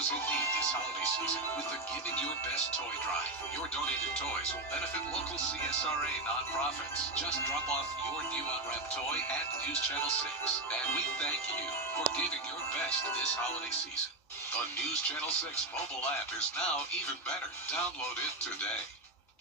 those in need this holiday season with the Giving Your Best Toy Drive. Your donated toys will benefit local CSRA nonprofits. Just drop off your new unwrapped toy at News Channel 6. And we thank you for giving your best this holiday season. The News Channel 6 mobile app is now even better. Download it today.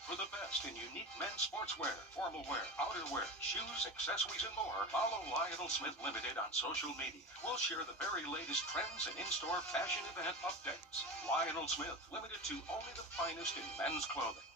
For the best in unique men's sportswear, formal wear, outerwear, shoes, accessories, and more, follow Lionel Smith Limited on social media. We'll share the very latest trends and in-store fashion event updates. Lionel Smith Limited to only the finest in men's clothing.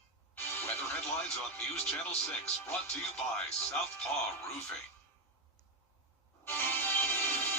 Weather headlines on News Channel 6, brought to you by Southpaw Roofing.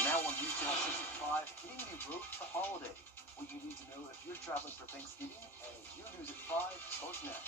Now on News Channel 6 at 5, hitting the road to holiday. What you need to know if you're traveling for Thanksgiving, and your News at 5 starts now.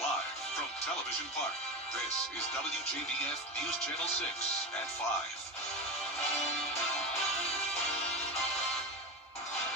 Live from Television Park, this is WJBF News Channel 6 at 5.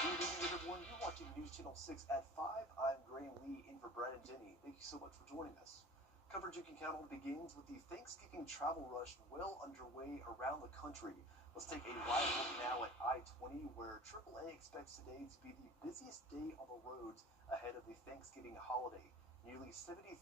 Good evening, everyone. You're watching News Channel 6 at 5. I'm Graham Lee in for Brad and Jenny. Thank you so much for joining us. Coverage you can count on begins with the Thanksgiving travel rush well underway around the country. Let's take a live look now at I-20, where AAA expects today to be the busiest day on the roads ahead of the Thanksgiving holiday. Nearly 73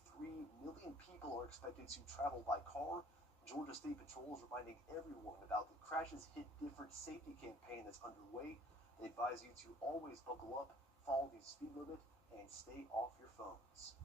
million people are expected to travel by car. Georgia State Patrol is reminding everyone about the Crashes Hit Different safety campaign that's underway. They advise you to always buckle up, follow the speed limit, and stay off your phones.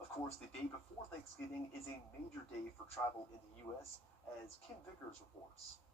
Of course, the day before Thanksgiving is a major day for travel in the U.S., as Kim Vickers reports.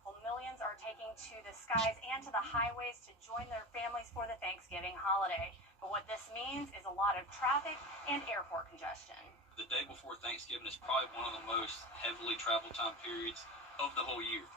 Well, millions are taking to the skies and to the highways to join their families for the Thanksgiving holiday. But what this means is a lot of traffic and airport congestion. The day before Thanksgiving is probably one of the most heavily traveled time periods of the whole year.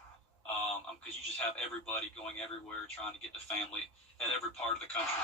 Because you just have everybody going everywhere trying to get to family at every part of the country.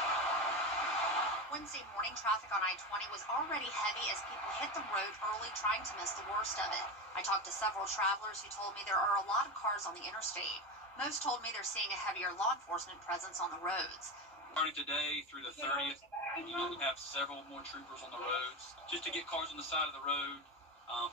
Wednesday morning traffic on I-20 was already heavy as people hit the road early trying to miss the worst of it. I talked to several travelers who told me there are a lot of cars on the interstate. Most told me they're seeing a heavier law enforcement presence on the roads. Starting today through the 30th, you have several more troopers on the roads just to get cars on the side of the road,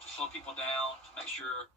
to slow people down, to make sure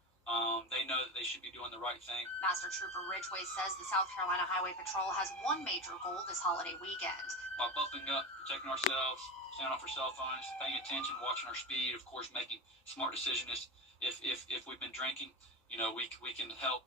they know that they should be doing the right thing. Master Trooper Ridgway says the South Carolina Highway Patrol has one major goal this holiday weekend. By buckling up, protecting ourselves, staying off our cell phones, paying attention, watching our speed, of course, making smart decisions. If we've been drinking, we can help,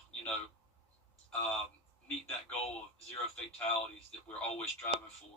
meet that goal of zero fatalities that we're always striving for.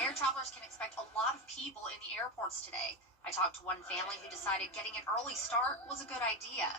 Air travelers can expect a lot of people in the airports today. I talked to one family who decided getting an early start was a good idea.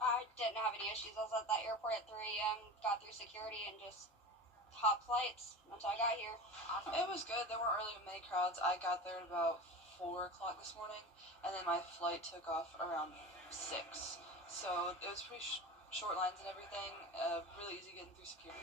I didn't have any issues. I was at that airport at 3 a.m., got through security, and just hop flights until I got here. It was good. There weren't really many crowds. I got there at about 4 o'clock this morning, and then my flight took off around 6. So it was pretty short lines and everything. Really easy getting through security.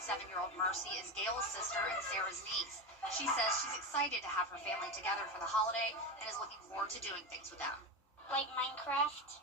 7-year-old Mercy is Gail's sister and Sarah's niece. She says she's excited to have her family together for the holiday and is looking forward to doing things with them. Like Minecraft.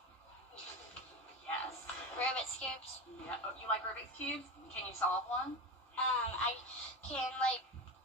Yes. Rubik's Cubes. Yeah. You like Rubik's Cubes? Can you solve one? I can,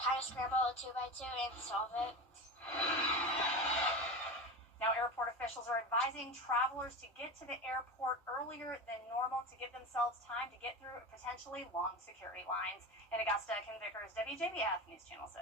kind of scramble a 2x2 and solve it. Now, airport officials are advising travelers to get to the airport earlier than normal to give themselves time to get through potentially long security lines. In Augusta, Kim Vickers, WJBF News Channel 6.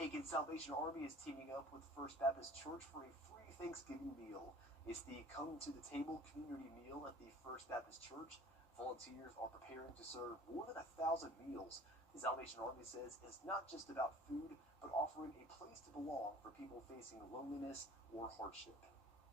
Aiken Salvation Army is teaming up with First Baptist Church for a free Thanksgiving meal. It's the Come to the Table community meal at the First Baptist Church. Volunteers are preparing to serve more than 1,000 meals. The Salvation Army says it's not just about food, but offering a place to belong for people facing loneliness or hardship.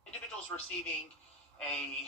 Individuals receiving a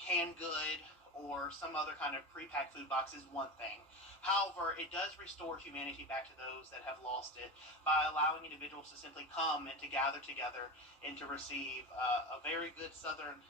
canned good or some other kind of pre-packed food box is one thing. However, it does restore humanity back to those that have lost it by allowing individuals to simply come and to gather together and to receive a very good Southern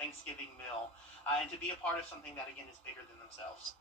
Thanksgiving meal and to be a part of something that, again, is bigger than themselves.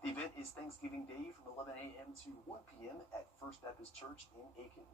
The event is Thanksgiving Day from 11 a.m. to 1 p.m. at First Baptist Church in Aiken.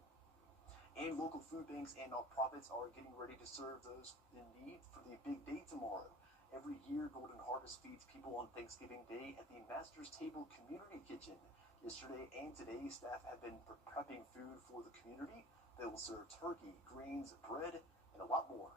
And local food banks and nonprofits are getting ready to serve those in need for the big day tomorrow. Every year, Golden Harvest feeds people on Thanksgiving Day at the Master's Table Community Kitchen. Yesterday and today, staff have been prepping food for the community. They will serve turkey, greens, bread, and a lot more.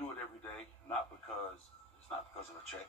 Do it every day, not because of a check,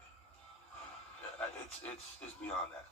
It's beyond that.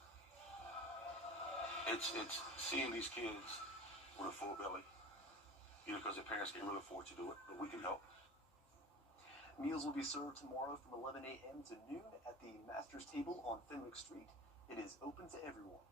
It's seeing these kids with a full belly, because their parents can't really afford to do it, but we can help. Meals will be served tomorrow from 11 a.m. to noon at the Master's Table on Fenwick Street. It is open to everyone.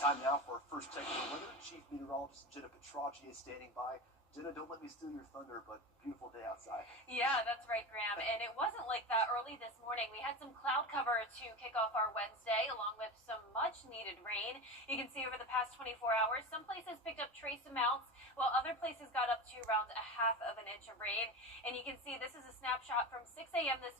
Time now for our first check of the weather. Chief Meteorologist Jenna Petracci is standing by. Jenna, don't let me steal your thunder, but beautiful day outside. Yeah, that's right, Graham. And it wasn't like that early this morning. We had some cloud cover to kick off our Wednesday, along with some much-needed rain. You can see over the past 24 hours, some places picked up trace amounts, while other places got up to around a half of an inch of rain. And you can see this is a snapshot from 6 a.m. this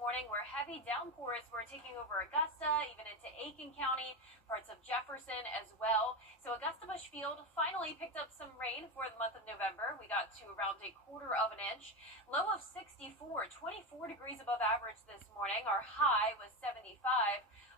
morning, where heavy downpours were taking over Augusta, even into Aiken County, parts of Jefferson as well. So Augusta Busch Field finally picked up some rain for the month of November. We got to around a quarter of an inch. Low of 64, 24 degrees above average this morning. Our high was 75,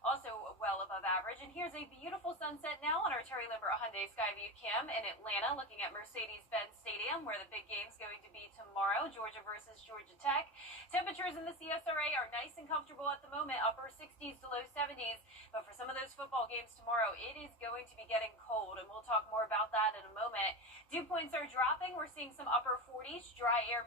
also well above average. And here's a beautiful sunset now on our Terry Limbert Hyundai Skyview Cam in Atlanta, looking at Mercedes-Benz Stadium, where the big game's going to be tomorrow, Georgia versus Georgia Tech. Temperatures in the CSRA are nice and comfortable at the moment, upper 60s to low 70s. But for some of those football games tomorrow, it is going to be getting cold, and we'll talk more about that in a moment. Dew points are dropping. We're seeing some upper 40s, dry air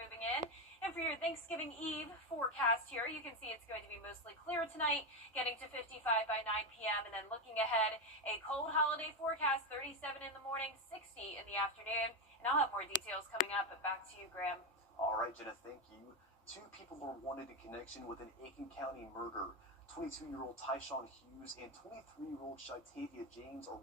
moving in. And for your Thanksgiving Eve forecast here, you can see it's going to be mostly clear tonight, getting to 55 by 9 p.m. And then looking ahead, a cold holiday forecast, 37 in the morning, 60 in the afternoon. And I'll have more details coming up. But back to you, Graham. All right, Jenna, thank you. 2 people are wanted in connection with an Aiken County murder. 22-year-old Tyshawn Hughes and 23-year-old Shytavia James are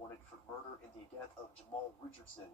wanted for murder in the death of Jamal Richardson.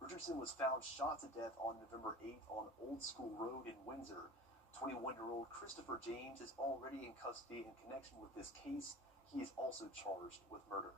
Richardson was found shot to death on November 8th on Old School Road in Windsor. 21-year-old Christopher James is already in custody in connection with this case. He is also charged with murder.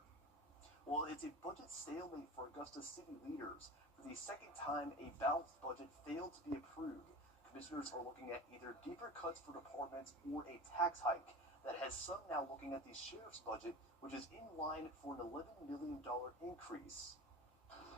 Well, it's a budget stalemate for Augusta city leaders. For the second time, a balanced budget failed to be approved. Commissioners are looking at either deeper cuts for departments or a tax hike. That has some now looking at the sheriff's budget, which is in line for an $11 million increase.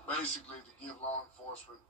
Basically, to give law enforcement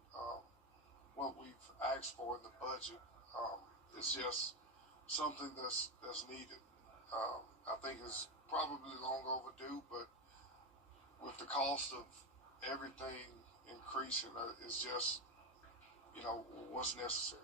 what we've asked for in the budget, it's just something that's needed. I think it's probably long overdue, but with the cost of everything increasing, it's just, what's necessary.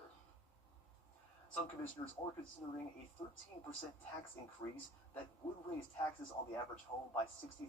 Some commissioners are considering a 13% tax increase that would raise taxes on the average home by $63.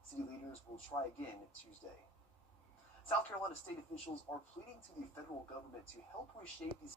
City leaders will try again Tuesday. South Carolina state officials are pleading to the federal government to help reshape these.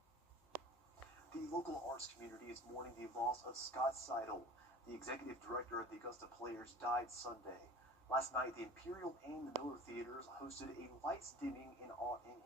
The local arts community is mourning the loss of Scott Seidel. The executive director of the Augusta Players died Sunday. Last night, the Imperial and the Miller Theaters hosted a lights dimming in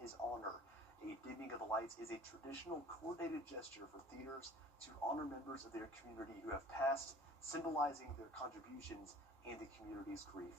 his honor. A dimming of the lights is a traditional coordinated gesture for theaters to honor members of their community who have passed, symbolizing their contributions and the community's grief.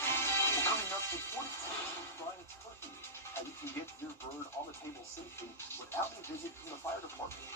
Well, coming up, important tips for frying turkey. How you can get your bird on the table safely without a visit from the fire department.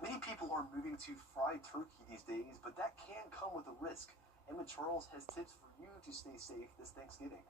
Many people are moving to fried turkey these days, but that can come with a risk. Emma Charles has tips for you to stay safe this Thanksgiving.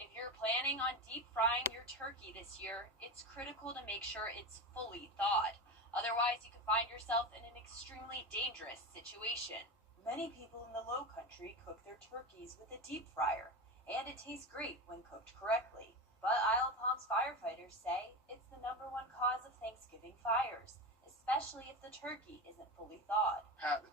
If you're planning on deep frying your turkey this year, it's critical to make sure it's fully thawed. Otherwise, you can find yourself in an extremely dangerous situation. Many people in the Low Country cook their turkeys with a deep fryer, and it tastes great when cooked correctly. But Isle of Palms firefighters say it's the #1 cause of Thanksgiving fires, especially if the turkey isn't fully thawed. Pat the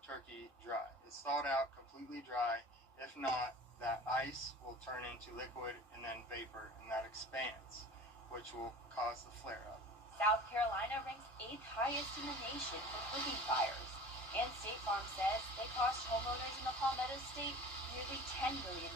turkey dry. It's thawed out completely dry. If not, that ice will turn into liquid and then vapor, and that expands, which will cause the flare-up. South Carolina ranks 8th highest in the nation for cooking fires, and State Farm says they cost homeowners in the Palmetto State nearly $10 million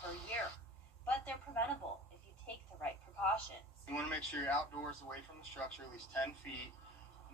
per year. But they're preventable if you take the right precautions. You want to make sure you're outdoors away from the structure, at least 10 feet.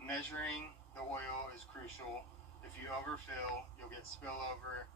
Measuring the oil is crucial. If you overfill, you'll get spillover,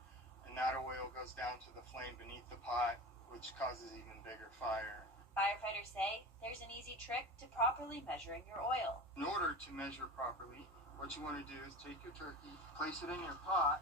and that oil goes down to the flame beneath the pot, which causes even bigger fire. Firefighters say there's an easy trick to properly measuring your oil. In order to measure properly, what you want to do is take your turkey, place it in your pot,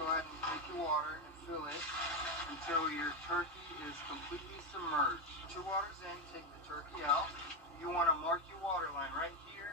go ahead and take your water and fill it until your turkey is completely submerged. Put your waters in, take the turkey out. You want to mark your water line right here.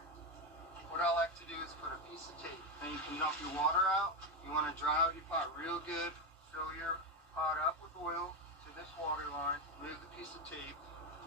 What I like to do is put a piece of tape. Then you can dump your water out. You want to dry out your pot real good. Fill your pot up with oil to this water line. Move the piece of tape,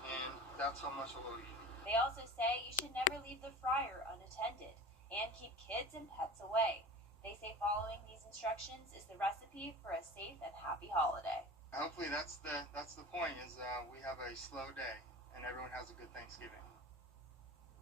and that's how much oil you need. They also say you should never leave the fryer unattended and keep kids and pets away. They say following these instructions is the recipe for a safe and happy holiday. Hopefully that's the point, is we have a slow day and everyone has a good Thanksgiving.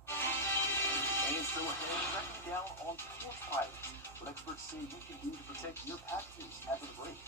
And still ahead, cracking down on porch pirates. What experts say you can do to protect your packages after the break.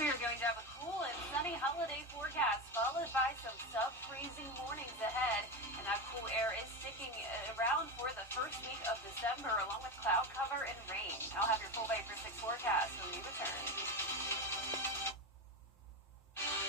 We are going to have a cool and sunny holiday forecast, followed by some sub-freezing mornings ahead. And that cool air is sticking around for the first week of December, along with cloud cover and rain. I'll have your full Bay for 6 forecast when we return.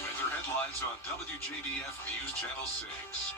Weather headlines on WJBF News Channel 6.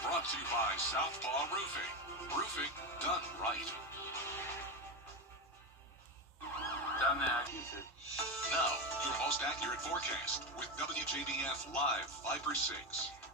Brought to you by Southpaw Roofing. Roofing done right. Done that. Now, your most accurate forecast with WJBF Live Viper 6.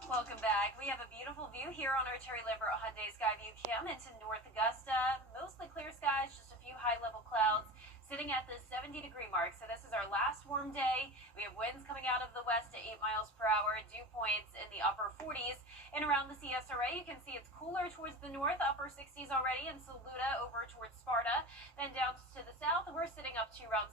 Welcome back. We have a beautiful view here on our Terry Lambert Hyundai Skyview Cam into North Augusta. Mostly clear skies, just a few high-level clouds sitting at the 70-degree mark. So this is our last warm day. We have winds coming out of the west at 8 miles per hour, dew points in the upper 40s. And around the CSRA, you can see it's cooler towards the north, upper 60s already in Saluda over towards Sparta. Then down to the south, we're sitting up to around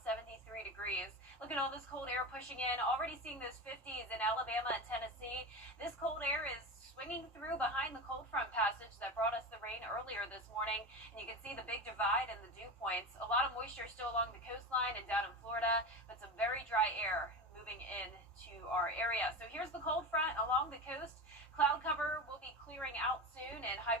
73 degrees. Look at all this cold air pushing in. Already seeing those 50s in Alabama and Tennessee. This cold air is swinging through behind the cold front passage that brought us the rain earlier this morning. And you can see the big divide and the dew points. A lot of moisture still along the coastline and down in Florida, but some very dry air moving into our area. So here's the cold front along the coast. Cloud cover will be clearing out soon, and high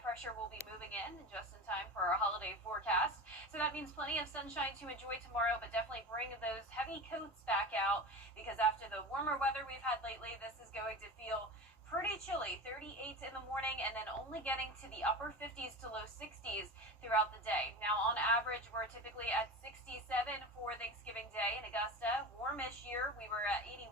pressure will be moving in just in time for our holiday forecast. So that means plenty of sunshine to enjoy tomorrow, but definitely bring those heavy coats back out, because after the warmer weather we've had lately, this is going to feel pretty chilly. 38 in the morning, and then only getting to the upper 50s to low 60s throughout the day. Now, on average, we're typically at 67 for Thanksgiving Day in Augusta. Warmish year, we were at 81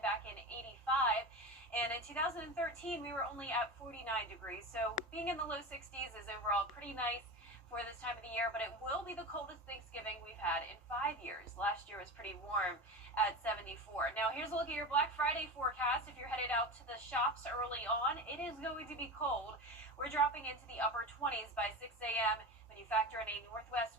back in 85. And in 2013, we were only at 49 degrees. So being in the low 60s is overall pretty nice for this time of the year, but it will be the coldest Thanksgiving we've had in 5 years. Last year was pretty warm at 74. Now here's a look at your Black Friday forecast. If you're headed out to the shops early on, it is going to be cold. We're dropping into the upper 20s by 6 a.m. When you factor in a northwest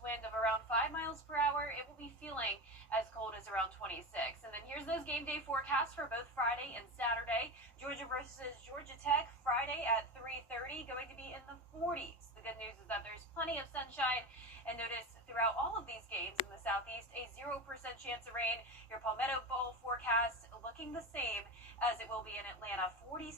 wind of around 5 miles per hour, it will be feeling as cold as around 26. And then here's those game day forecasts for both Friday and Saturday. Georgia versus Georgia Tech, Friday at 3:30, going to be in the 40s. The good news is that there's plenty of sunshine. And notice throughout all of these games in the southeast, a 0% chance of rain. Your Palmetto Bowl forecast looking the same as it will be in Atlanta, 46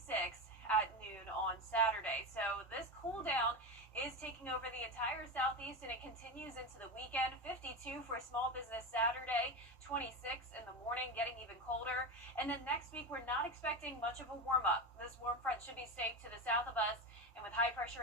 at noon on Saturday. So this cool down is taking over the entire southeast, and it continues into the weekend. 52 for Small Business Saturday, 26 in the morning, getting even colder. And then next week, we're not expecting much of a warm-up. This warm front should be staying to the south of us, and with high pressure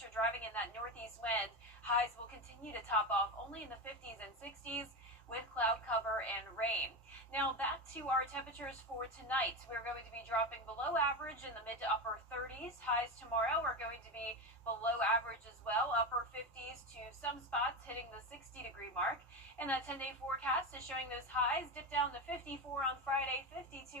driving in that northeast wind, highs will continue to top off only in the 50s and 60s with cloud cover and rain. Now back to our temperatures for tonight. We're going to be dropping below average in the mid to upper 30s. Highs tomorrow are going to be below average as well, upper 50s to some spots hitting the 60-degree mark. And that 10-day forecast is showing those highs dip down to 54 on Friday, 52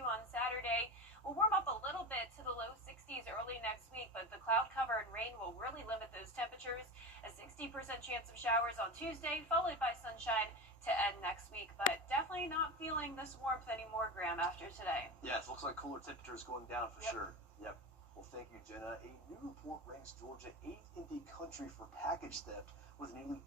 on Saturday. We'll warm up a little bit to the low 60s early next week, but the cloud cover and rain will really limit those temperatures. A 60% chance of showers on Tuesday, followed by sunshine to end next week, but definitely not feeling this warmth anymore, Graham, after today. Yes, looks like cooler temperatures going down for sure. Yep. Well, thank you, Jenna. A new report ranks Georgia 8th in the country for package theft, with nearly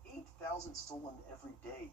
8,000 stolen every day.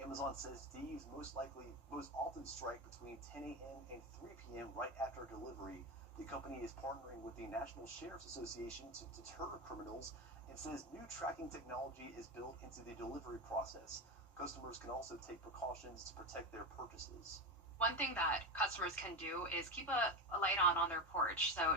Amazon says thieves most often strike between 10 a.m. and 3 p.m. right after delivery. The company is partnering with the National Sheriff's Association to deter criminals, and says new tracking technology is built into the delivery process. Customers can also take precautions to protect their purchases. One thing that customers can do is keep a light on their porch. So,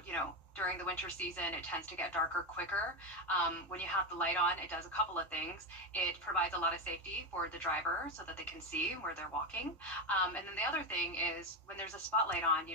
during the winter season, it tends to get darker quicker. When you have the light on, it does a couple of things. It provides a lot of safety for the driver so that they can see where they're walking. And then the other thing is when there's a spotlight on,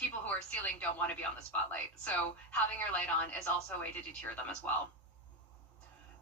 people who are stealing don't want to be on the spotlight. So having your light on is also a way to deter them as well.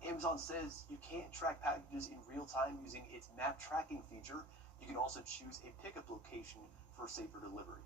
Amazon says you can't track packages in real time using its map tracking feature. You can also choose a pickup location for safer delivery.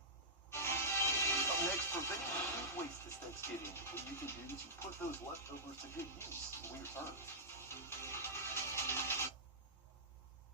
Up next, preventing food waste this Thanksgiving. What you can do to put those leftovers to good use when we return.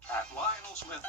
At Lionel Smith.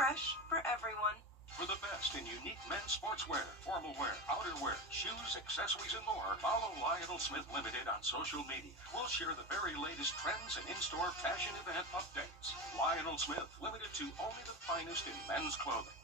Fresh for everyone. For the best in unique men's sportswear, formal wear, outerwear, shoes, accessories, and more, follow Lionel Smith Limited on social media. We'll share the very latest trends and in-store fashion event updates. Lionel Smith Limited to only the finest in men's clothing.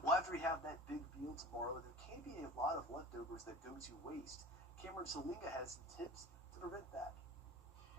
Well, after we have that big meal tomorrow, there can be a lot of leftovers that go to waste. Cameron Salinga has some tips to prevent that.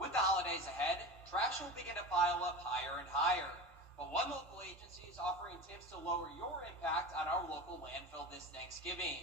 With the holidays ahead, trash will begin to pile up higher and higher. But one local agency is offering tips to lower your impact on our local landfill this Thanksgiving.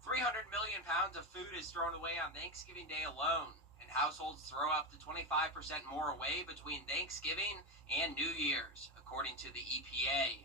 300 million pounds of food is thrown away on Thanksgiving Day alone, and households throw up to 25% more away between Thanksgiving and New Year's, according to the EPA.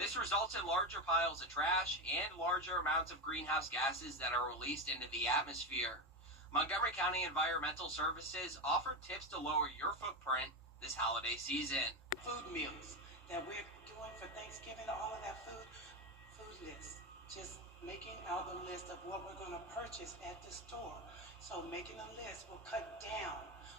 This results in larger piles of trash and larger amounts of greenhouse gases that are released into the atmosphere. Montgomery County Environmental Services offered tips to lower your footprint this holiday season. Food meals that we're doing for Thanksgiving, all of that food lists. Just making out a list of what we're going to purchase at the store. So making a list will cut down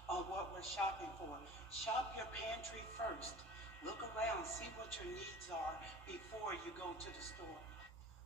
on what we're shopping for. Shop your pantry first. Look around, see what your needs are before you go to the store.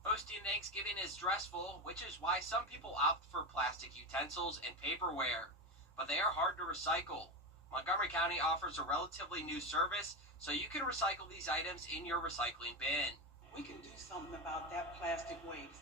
Hosting Thanksgiving is stressful, which is why some people opt for plastic utensils and paperware, but they are hard to recycle. Montgomery County offers a relatively new service, so you can recycle these items in your recycling bin. We can do something about that plastic waste.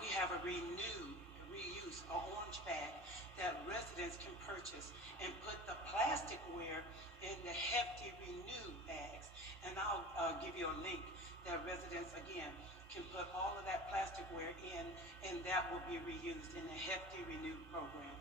We have a reuse, an orange bag that residents can purchase and put the plasticware in the hefty renew bags. And I'll give you a link that residents, again, can put all of that plasticware in, and that will be reused in the hefty renew program.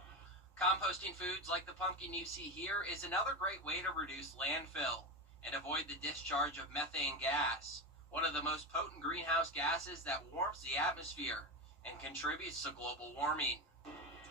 Composting foods like the pumpkin you see here is another great way to reduce landfill and avoid the discharge of methane gas, one of the most potent greenhouse gases that warms the atmosphere and contributes to global warming.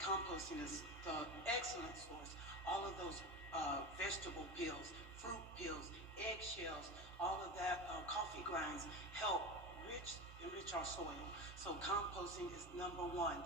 Composting is the excellent source. All of those vegetable peels, fruit peels, eggshells, all of that, coffee grinds help enrich our soil. So composting is number one.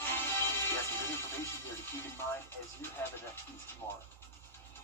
Yes, some good information there to keep in mind as you're having that feast tomorrow.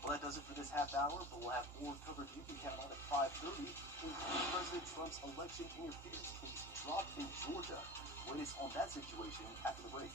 Well, that does it for this half hour, but we'll have more coverage you can count on at 5:30, including President Trump's election interference case dropped in Georgia. Latest on that situation after the break.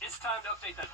It's time to update that.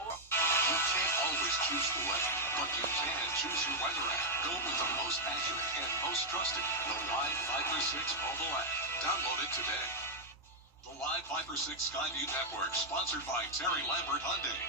You can't always choose the weather, but you can choose your weather app. Go with the most accurate and most trusted, the Live Viper 6 mobile app. Download it today. The Live Viper 6 Skyview Network, sponsored by Terry Lambert Hyundai.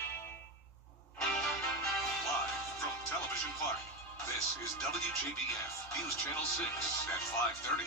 Live from Television Park, this is WJBF News Channel 6 at 5:30.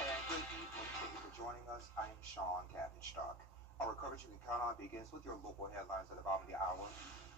And good evening. Thank you for joining us. I am Sean Cavenstock. Our coverage you can count on begins with your local headlines at the bottom of the hour.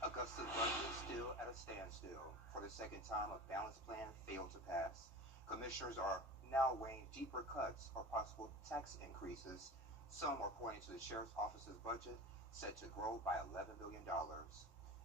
Augusta's budget is still at a standstill. For the second time, a balanced plan failed to pass. Commissioners are now weighing deeper cuts or possible tax increases. Some are pointing to the sheriff's office's budget set to grow by $11 billion.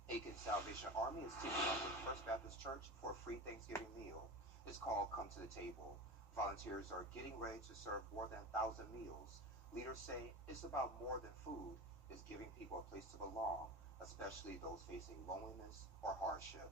Aiken Salvation Army is teaming up with First Baptist Church for a free Thanksgiving meal. It's called Come to the Table. Volunteers are getting ready to serve more than 1,000 meals. Leaders say it's about more than food. It's giving people a place to belong, especially those facing loneliness or hardship.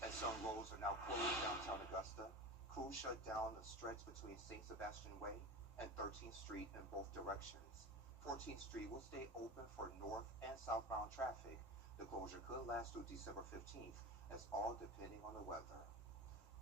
And some roads are now closed downtown Augusta. Crews shut down the stretch between St. Sebastian Way and 13th Street in both directions. 14th Street will stay open for north and southbound traffic. The closure could last through December 15th, as all depending on the weather.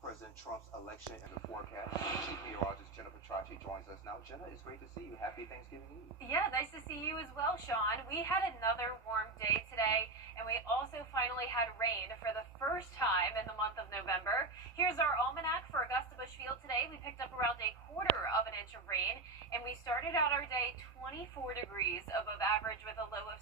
President Trump's election in the forecast. Chief Meteorologist Jennifer Tracci joins us now. Jenna, it's great to see you. Happy Thanksgiving Eve. Yeah, nice to see you as well, Sean. We had another warm day today, and we also finally had rain for the first time in the month of November. Here's our almanac for Augusta Bushfield today. We picked up around 1/4 of an inch of rain, and we started out our day 24 degrees above average with a low of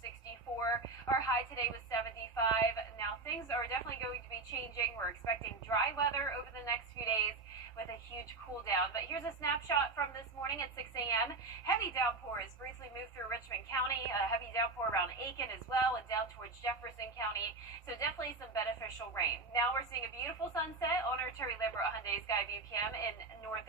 64. Our high today was 75. Now things are definitely going to be changing. We're expecting dry weather over the next few days with a huge cool down. But here's a snapshot from this morning at 6 a.m. Heavy downpours briefly moved through Richmond County. A heavy downpour around Aiken as well and down towards Jefferson County. So definitely some beneficial rain. Now we're seeing a beautiful sunset on our Terry Lambert Hyundai Skyview Cam in North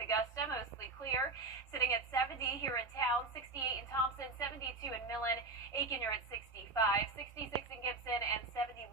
Augusta, mostly clear. Sitting at 70 here in town, 68 in Thompson, 72 in Millen. Aiken, you're at 65, 66 in Gibson, and 71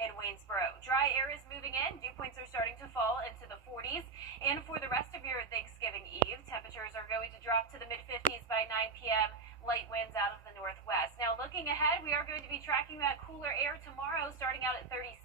in Waynesboro. Dry air is moving in. Dew points are starting to fall into the 40s. And for the rest of your Thanksgiving Eve, temperatures are going to drop to the mid-50s by 9 p.m. Light winds out of the northwest. Now looking ahead, we are going to be tracking that cooler air tomorrow, starting out at 37.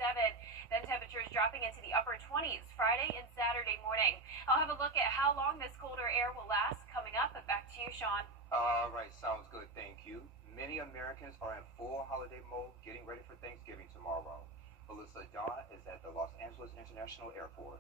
Then temperatures dropping into the upper 20s Friday and Saturday morning. I'll have a look at how long this colder air will last coming up. But back to you, Sean. All right, sounds good. Thank you. Many Americans are in full holiday mode, getting ready for Thanksgiving tomorrow. Melissa Dawn is at the Los Angeles International Airport.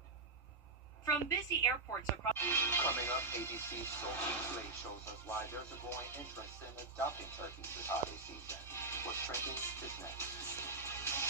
From busy airports across... Coming up, ABC's Sophie Slade shows us why there's a growing interest in adopting turkeys this holiday season. What's trending is next.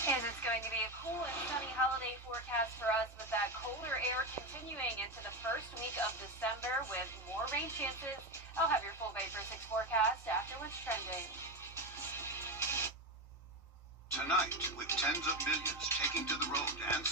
And it's going to be a cool and sunny holiday forecast for us with that colder air continuing into the first week of December with more rain chances. I'll have your full Vapor 6 forecast after what's trending. Tonight, with tens of millions taking to the road and...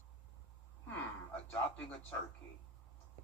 Adopting a turkey.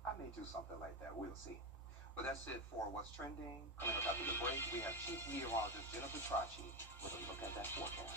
I may do something like that. We'll see. But that's it for What's Trending. Coming up after the break, we have Chief Meteorologist Jennifer Tracci with a look at that forecast.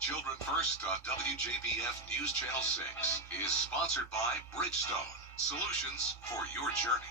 Children First on WJBF News Channel 6 is sponsored by Bridgestone, solutions for your journey.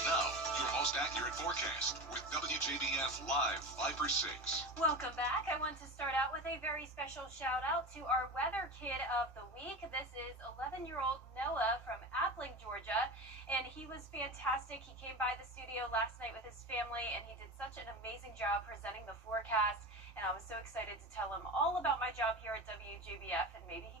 Now, your most accurate forecast with WJBF Live Viper 6. Welcome back. I want to start out with a very special shout out to our weather kid of the week. This is 11-year-old Noah from Appling, Georgia, and he was fantastic. He came by the studio last night with his family, and he did such an amazing job presenting the forecast, and I was so excited to tell him all about my job here at WJBF, and maybe he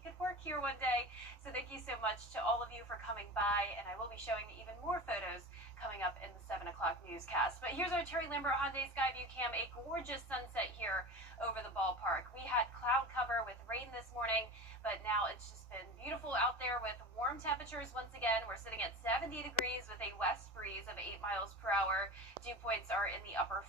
could work here one day. So thank you so much to all of you for coming by, and I will be showing even more photos coming up in the 7 o'clock newscast. But here's our Terry Lambert Hyundai Skyview Cam, a gorgeous sunset here over the ballpark. We had cloud cover with rain this morning, but now it's just been beautiful out there with warm temperatures once again. We're sitting at 70 degrees with a west breeze of 8 miles per hour. Dew points are in the upper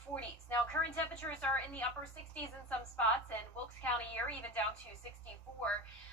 40s. Now current temperatures are in the upper 60s in some spots, and Wilkes County here even down to 64.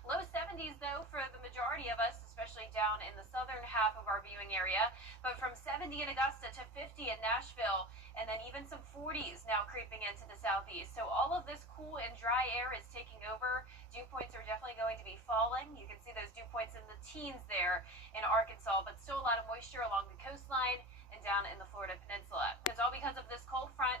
Low 70s though for the majority of us, especially down in the southern half of our viewing area. But from 70 in Augusta to 50 in Nashville, and then even some 40s now creeping into the southeast. So all of this cool and dry air is taking over. Dew points are definitely going to be falling. You can see those dew points in the teens there in Arkansas, but still a lot of moisture along the coastline and down in the Florida Peninsula. It's all because of this cold front,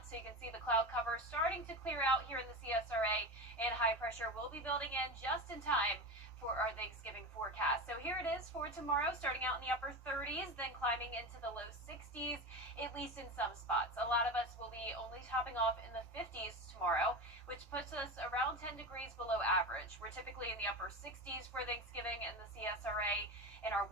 so you can see the cloud cover starting to clear out here in the CSRA, and high pressure will be building in just in time for our Thanksgiving forecast. So here it is for tomorrow, starting out in the upper 30s, then climbing into the low 60s, at least in some spots. A lot of us will be only topping off in the 50s tomorrow, which puts us around 10 degrees below average. We're typically in the upper 60s for Thanksgiving in the CSRA, and our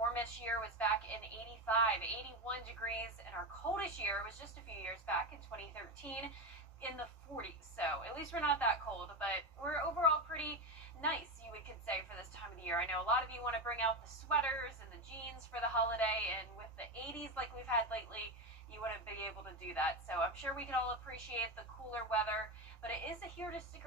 warmest year was back in 85, 81 degrees, and our coldest year was just a few years back in 2013 in the 40s. So at least we're not that cold, but we're overall pretty nice, you could say, for this time of the year. I know a lot of you want to bring out the sweaters and the jeans for the holiday, and with the 80s like we've had lately, you wouldn't be able to do that. So I'm sure we can all appreciate the cooler weather, but it is here to stick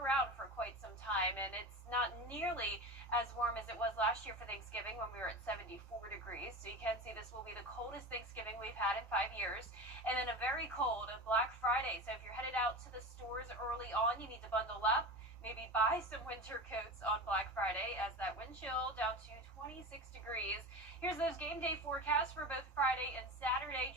around for quite some time, and it's not nearly as warm as it was last year for Thanksgiving when we were at 74 degrees. So you can see this will be the coldest Thanksgiving we've had in 5 years, and then a very cold Black Friday. So if you're headed out to the stores early on, you need to bundle up. Maybe buy some winter coats on Black Friday as that wind chill down to 26 degrees. Here's those game day forecasts for both Friday and Saturday.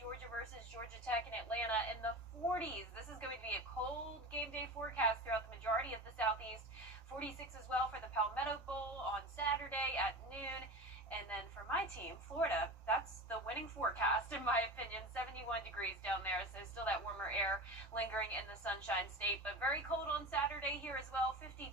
Georgia versus Georgia Tech in Atlanta in the 40s. This is going to be a cold game day forecast throughout the majority of the Southeast. 46 as well for the Palmetto Bowl on Saturday at noon. And then for my team, Florida, that's the winning forecast, in my opinion. 71 degrees down there, so still that warmer air lingering in the Sunshine State. But very cold on Saturday here as well, 52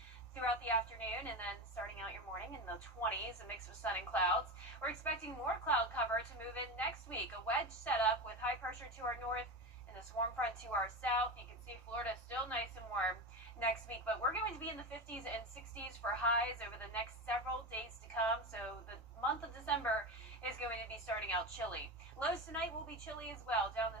throughout the afternoon. And then starting out your morning in the 20s, a mix of sun and clouds. We're expecting more cloud cover to move in next week. A wedge setup with high pressure to our north and this warm front to our south. You can see Florida still nice and warm next week, but we're going to be in the 50s and 60s for highs over the next several days to come. So the month of December is going to be starting out chilly. Lows tonight will be chilly as well, down to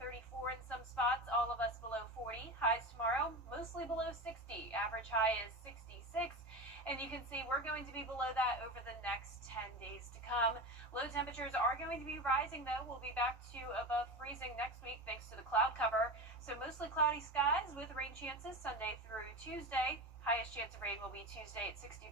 34 in some spots, all of us below 40. Highs tomorrow, mostly below 60. Average high is 66. And you can see we're going to be below that over the next 10 days to come. Low temperatures are going to be rising, though. We'll be back to above freezing next week thanks to the cloud cover. So mostly cloudy skies with rain chances Sunday through Tuesday. Highest chance of rain will be Tuesday at 60%.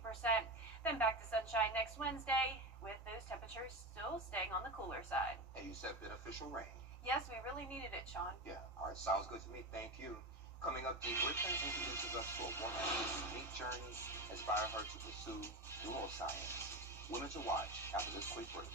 Then back to sunshine next Wednesday with those temperatures still staying on the cooler side. And you said beneficial rain. Yes, we really needed it, Sean. Yeah, all right, sounds good to me. Thank you. Coming up, Dee Griffin introduces us to a woman whose unique journey inspired her to pursue neuroscience. Women to watch after this quick break.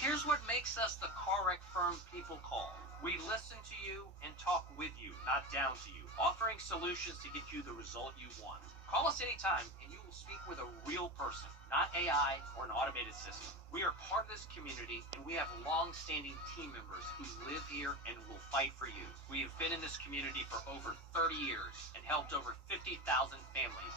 Here's what makes us the car wreck firm people call. We listen to you and talk with you, not down to you, offering solutions to get you the result you want. Call us anytime and you will speak with a real person, not AI or an automated system. We are part of this community and we have long-standing team members who live here and will fight for you. We have been in this community for over 30 years and helped over 50,000 families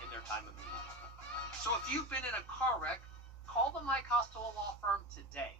in their time of need. So if you've been in a car wreck, call the Mike Costello Law Firm today.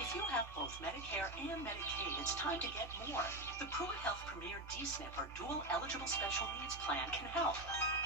If you have both Medicare and Medicaid, it's time to get more. The Pruitt Health Premier D-SNP or Dual Eligible Special Needs Plan can help.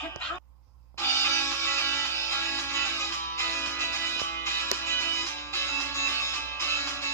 Get power.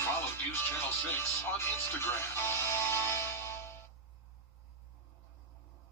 Follow News Channel 6 on Instagram.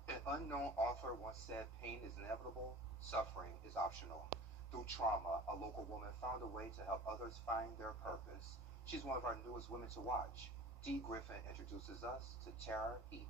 An unknown author once said, pain is inevitable, suffering is optional. Through trauma, a local woman found a way to help others find their purpose. She's one of our newest women to watch. Dee Griffin introduces us to Tara Eaton.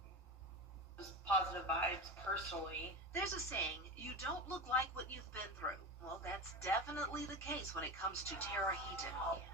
Positive vibes personally. There's a saying, you don't look like what you've been through. Well, that's definitely the case when it comes to Tara Heaton.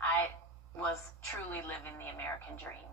I was truly living the American dream.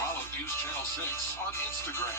Follow News Channel 6 on Instagram.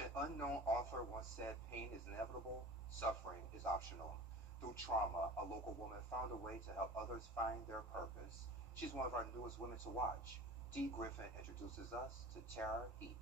An unknown author once said, pain is inevitable, suffering is optional. Through trauma, a local woman found a way to help others find their purpose. She's one of our newest women to watch. Dee Griffin introduces us to Tara Eaton.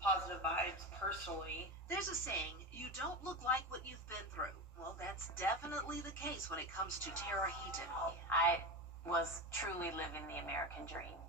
Positive vibes personally. There's a saying, you don't look like what you've been through. Well, that's definitely the case when it comes to Tara Heaton. I was truly living the American dream.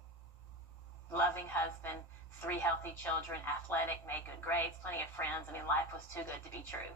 Loving husband, 3 healthy children, athletic, made good grades, plenty of friends. I mean, life was too good to be true.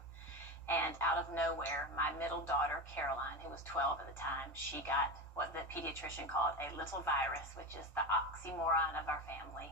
And out of nowhere, my middle daughter, Caroline, who was 12 at the time, she got what the pediatrician called a little virus, which is the oxymoron of our family.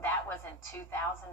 That was in 2005,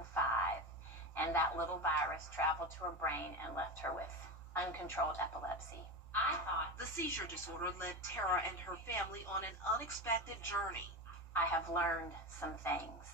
and that little virus traveled to her brain and left her with uncontrolled epilepsy. I thought the seizure disorder led Tara and her family on an unexpected journey. I have learned some things,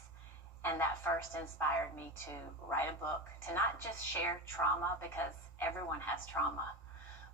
and that first inspired me to write a book, to not just share trauma, because everyone has trauma,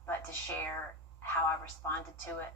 but to share how I responded to it.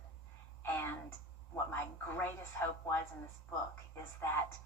And what my greatest hope was in this book is that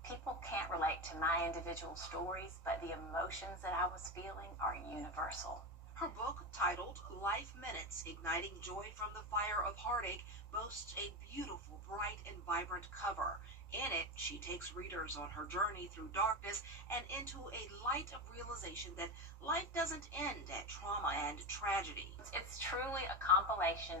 People can't relate to my individual stories, but the emotions that I was feeling are universal. Her book, titled Life Minutes, Igniting Joy from the Fire of Heartache, boasts a beautiful, bright, and vibrant cover. In it, she takes readers on her journey through darkness and into a light of realization that life doesn't end at trauma and tragedy. It's truly a compilation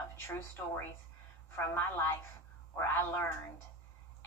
of true stories from my life where I learned,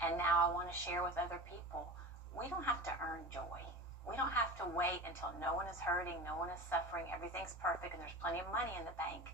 and now I want to share with other people. We don't have to earn joy. We don't have to wait until no one is hurting, no one is suffering, everything's perfect, and there's plenty of money in the bank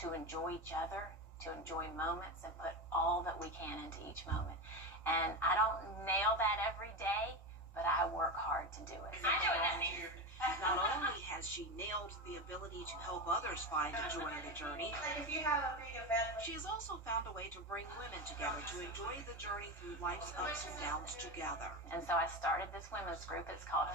to enjoy each other, to enjoy moments, and put all that we can into each moment. And I don't nail that every day, but I work hard to do it. I know what that means. Not only has she nailed the ability to help others find joy in the journey, If you have a big event, she has also found a way to bring women together to enjoy the journey through life's ups and downs together. And so I started this women's group. It's called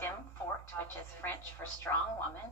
Femme Forte, which is French for strong woman.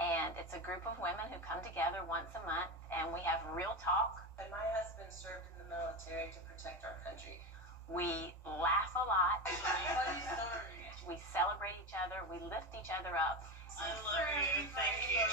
And it's a group of women who come together once a month, and we have real talk. and my husband served in the military to protect our country. We laugh a lot. Funny story. We celebrate each other. We lift each other up. I love you. Thank you.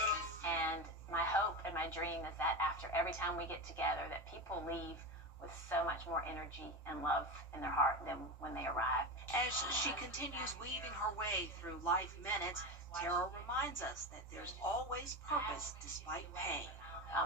And my hope and my dream is that after every time we get together, that people leave with so much more energy and love in their heart than when they arrive. As she continues weaving her way through Life Minutes, Tara reminds us that there's always purpose despite pain.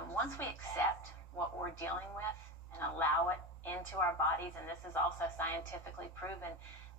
Once we accept what we're dealing with and allow it into our bodies, and this is also scientifically proven,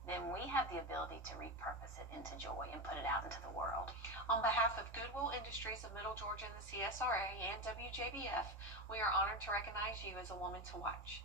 then we have the ability to repurpose it into joy and put it out into the world. On behalf of Goodwill Industries of Middle Georgia and the CSRA and WJBF, we are honored to recognize you as a woman to watch.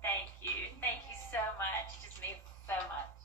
Thank you. Thank you so much. It just means so much.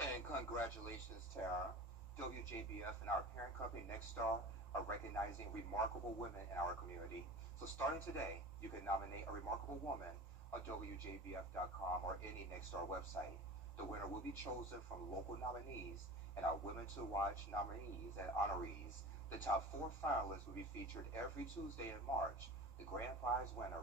And congratulations, Tara. WJBF and our parent company, Nexstar, are recognizing remarkable women in our community. So starting today, you can nominate a remarkable woman on WJBF.com or any Nexstar website. The winner will be chosen from local nominees and our Women to Watch nominees and honorees. The top 4 finalists will be featured every Tuesday in March. The grand prize winner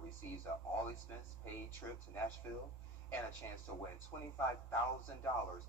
receives an all-expense-paid trip to Nashville and a chance to win $25,000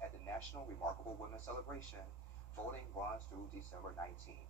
at the National Remarkable Women Celebration. Voting runs through December 19th.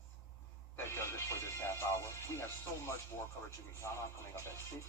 That does it for this half hour. We have so much more coverage you can count on coming up at 6,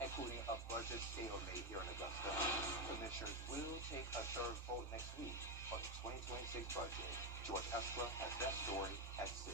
including a budget stalemate here in Augusta. Commissioners will take a third vote next week on the 2026 budget. George Esper has that story at 6.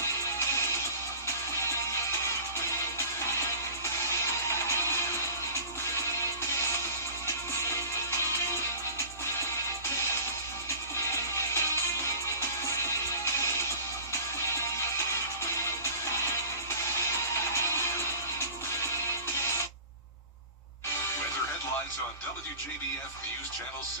On WJBF News Channel 6,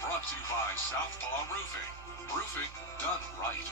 brought to you by Southpaw Roofing. Roofing done right.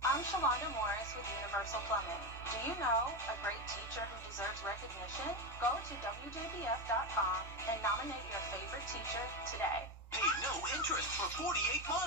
I'm Shalonda Morris with Universal Plumbing. Do you know a great teacher who deserves recognition? Go to WJBF.com and nominate your favorite teacher today. Pay no interest for 48 months.